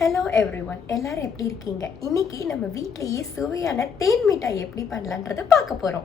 Hello everyone, எல்லாரும் எப்படி இருக்கீங்க? இன்னைக்கு நம்ம வீட்டிலேயே சுவையான தேன் மிட்டாய் எப்படி பண்ணலான்றதை பார்க்க போகிறோம்.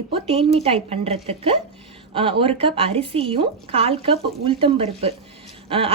இப்போ தேன் மிட்டாய் பண்ணுறதுக்கு 1 கப் அரிசியும் 1/4 கப் உளுத்தம்பருப்பு.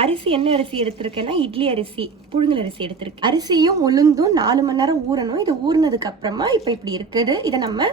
அரிசி என்ன அரிசி எடுத்திருக்கேன்னா இட்லி அரிசி, புழுங்கல் அரிசி எடுத்திருக்கேன். அரிசியும் உளுந்தும் 4 மணி நேரம் ஊறணும். இது ஊறினதுக்கு அப்புறமா இப்போ இப்படி இருக்குது. இதை நம்ம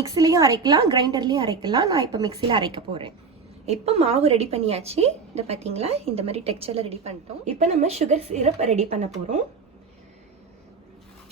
மிக்சிலையும் அரைக்கலாம், கிரைண்டர்லேயும் அரைக்கலாம். நான் இப்போ மிக்சியில் அரைக்க போகிறேன். இப்போ மாவு ரெடி பண்ணியாச்சு. இதை பார்த்தீங்களா, இந்த மாதிரி டெக்ஸ்சரில் ரெடி பண்ணிட்டோம். இப்போ நம்ம சுகர் சிரப் ரெடி பண்ண போகிறோம்.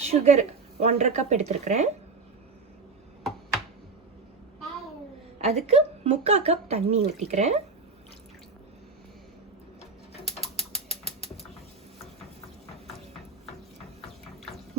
சுகர் 1/2 கப் எடுத்துருக்கிறேன். அதுக்கு 3/4 கப் தண்ணி ஊற்றிக்கிறேன்.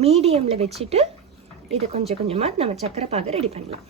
மீடியமில் வச்சுட்டு இது கொஞ்சம் கொஞ்சமாக நம்ம சக்கரை பாகு ரெடி பண்ணலாம்.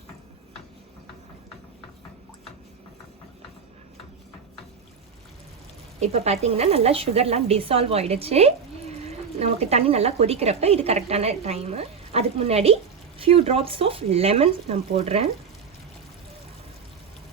இப்போ பார்த்தீங்கன்னா நல்லா சுகர்லாம் டிசால்வ் ஆகிடுச்சு. நமக்கு தண்ணி நல்லா கொதிக்கிறப்ப இது கரெக்டான டைமு. அதுக்கு முன்னாடி ஃபியூ ட்ராப்ஸ் ஆஃப் லெமன் நான் போடுறேன்.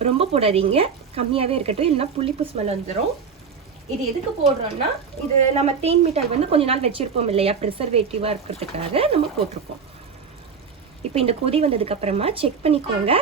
ரொம்ப போடாதீங்க, கம்மியாகவே இருக்கட்டும், இல்லைன்னா புளிப்பு ஸ்மெல் வந்துடும். இது எதுக்கு போடுறோம்னா, இது நம்ம தேன் மிட்டாய் வந்து கொஞ்ச நாள் வச்சுருப்போம் இல்லையா, ப்ரிசர்வேட்டிவாக இருக்கிறதுக்காக நம்ம போட்டிருப்போம். இப்போ இந்த கொதி வந்ததுக்கப்புறமா செக் பண்ணிக்கோங்க.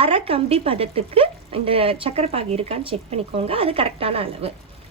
அரை கம்பி பதத்துக்கு இந்த சக்கரை பாகு இருக்கான்னு செக் பண்ணிக்கோங்க. அது கரெக்டான அளவு.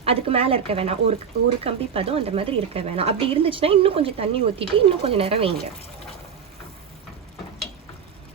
அதுக்கு மேலே இருக்க வேணாம். ஒரு கம்பி பதம் அந்த மாதிரி இருக்க வேணாம். அப்படி இருந்துச்சுன்னா இன்னும் கொஞ்சம் தண்ணி ஊற்றிட்டு இன்னும் கொஞ்சம் நேரம் வைங்க.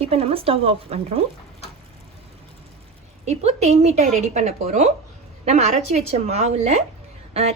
இப்போ நம்ம ஸ்டவ் ஆஃப் பண்ணுறோம். இப்போ தேன் மிட்டாய் ரெடி பண்ண போகிறோம். நம்ம அரைச்சி வச்ச மாவில்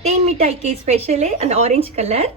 தேன் மிட்டாய்க்கு ஸ்பெஷலே அந்த ஆரஞ்சு கலர்,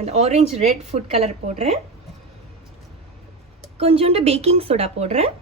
அந்த ஆரஞ்சு ரெட் ஃபுட் கலர் போடுறேன். கொஞ்சோண்டு பேக்கிங் சோடா போடுறேன்.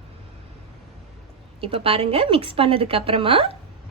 இப்போ பாருங்க, மிக்ஸ் பண்ணதுக்கு அப்புறமா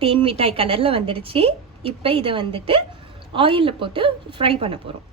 தேன் மிட்டாய் கலரில் வந்துடுச்சு. இப்போ இதை வந்துட்டு ஆயிலில் போட்டு ஃப்ரை பண்ண போகிறோம்.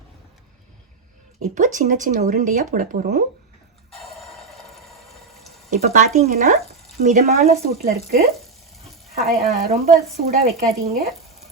இப்போ சின்ன சின்ன உருண்டையாக போட போகிறோம். இப்போ பார்த்தீங்கன்னா மிதமான சூட்டில் இருக்குது. ரொம்ப சூடாக வைக்காதீங்க,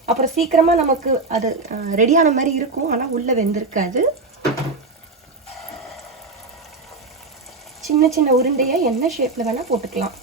அப்புறம் சீக்கிரமாக நமக்கு அது ரெடியான மாதிரி இருக்கும், ஆனால் உள்ளே வெந்திருக்காது. சின்ன சின்ன உருண்டையாக என்ன ஷேப்பில் வேணால் போட்டுக்கலாம்.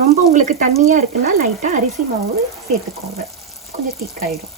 ரொம்ப உங்களுக்கு தண்ணியாக இருக்குன்னா லைட்டாக அரிசி மாவு சேர்த்துக்கோங்க, கொஞ்சம் திக்காயிடும்.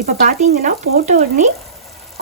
இப்போ பார்த்தீங்கன்னா போட்ட உடனே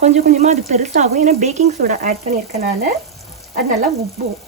கொஞ்சம் கொஞ்சமாக அது பெருசாகும். ஏன்னா பேக்கிங் சோடா ஆட் பண்ணியிருக்கனால அது நல்லா உப்பும்.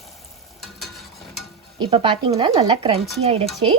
இப்போ பார்த்தீங்கன்னா நல்லா க்ரன்ச்சி ஆகிடுச்சு.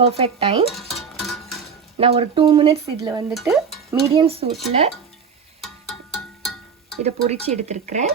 Perfect time. நான் ஒரு 2 மினிட்ஸ் இதில் வந்துட்டு மீடியம் சூட்டில் இதை பொரித்து எடுத்துருக்கிறேன்.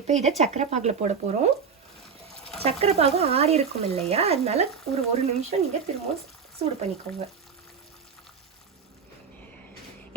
இப்போ இதை சக்கரை பாகில் போட போகிறோம். சக்கரை பாகு ஆறி இருக்கும் இல்லையா, அதனால ஒரு நிமிஷம் நீங்கள் திரும்பவும் சூடு பண்ணிக்கோங்க.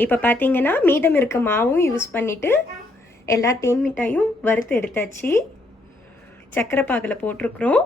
இப்போ பார்த்தீங்கன்னா மீதம் இருக்க மாவும் யூஸ் பண்ணிவிட்டு எல்லா தேன் மிட்டாயும் வறுத்து எடுத்தாச்சு. சக்கரை பாகில் போட்டிருக்கிறோம்.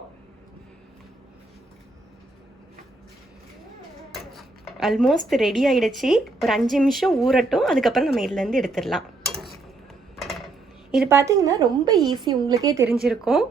ஆல்மோஸ்ட் ரெடி ஆகிடுச்சு. ஒரு 5 நிமிஷம் ஊறட்டும், அதுக்கப்புறம் நம்ம இதுலேருந்து எடுத்துடலாம். இது பார்த்தீங்கன்னா ரொம்ப ஈஸி, உங்களுக்கே தெரிஞ்சிருக்கும்.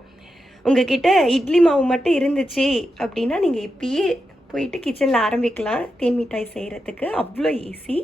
உங்ககிட்ட இட்லி மாவு மட்டும் இருந்துச்சு அப்படின்னா நீங்கள் இப்பயே போயிட்டு கிச்சனில் ஆரம்பிக்கலாம் தேன் மிட்டாய் செய்கிறதுக்கு. அவ்வளோ ஈஸி.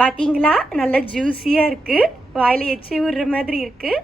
பார்த்தீங்களா, நல்லா ஜூஸியாக இருக்குது, வாயில் எச்சி விடுற மாதிரி இருக்குது.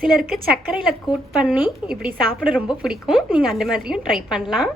சிலருக்கு சர்க்கரையில் கோட் பண்ணி இப்படி சாப்பிட ரொம்ப பிடிக்கும். நீங்கள் அந்த மாதிரியும் ட்ரை பண்ணலாம்.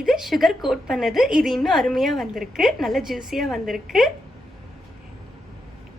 இது சுகர் கோட் பண்ணது. இது இன்னும் அருமையாக வந்திருக்கு, நல்ல ஜூஸியாக வந்திருக்கு.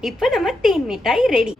இப்போ நம்ம தேன் மிட்டாய் ரெடி.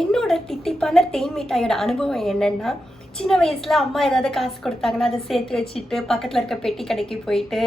என்னோட தித்திப்பான தேன் மிட்டாயோட அனுபவம் என்னன்னா, சின்ன வயசில் அம்மா ஏதாவது காசு கொடுத்தாங்கன்னா அதை சேர்த்து வச்சுட்டு பக்கத்தில் இருக்க பெட்டி கடைக்கு போயிட்டு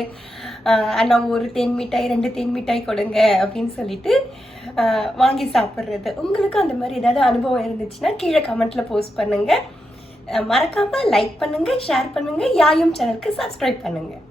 அண்ணா ஒரு தேன் மிட்டாய் 2 தேன் மிட்டாய் கொடுங்க அப்படின்னு சொல்லிட்டு வாங்கி சாப்பிட்றது. உங்களுக்கு அந்த மாதிரி ஏதாவது அனுபவம் இருந்துச்சுன்னா கீழே கமெண்ட்டில் போஸ்ட் பண்ணுங்கள். மறக்காமல் லைக் பண்ணுங்கள், ஷேர் பண்ணுங்கள், யாயும் சேனலுக்கு சப்ஸ்கிரைப் பண்ணுங்கள்.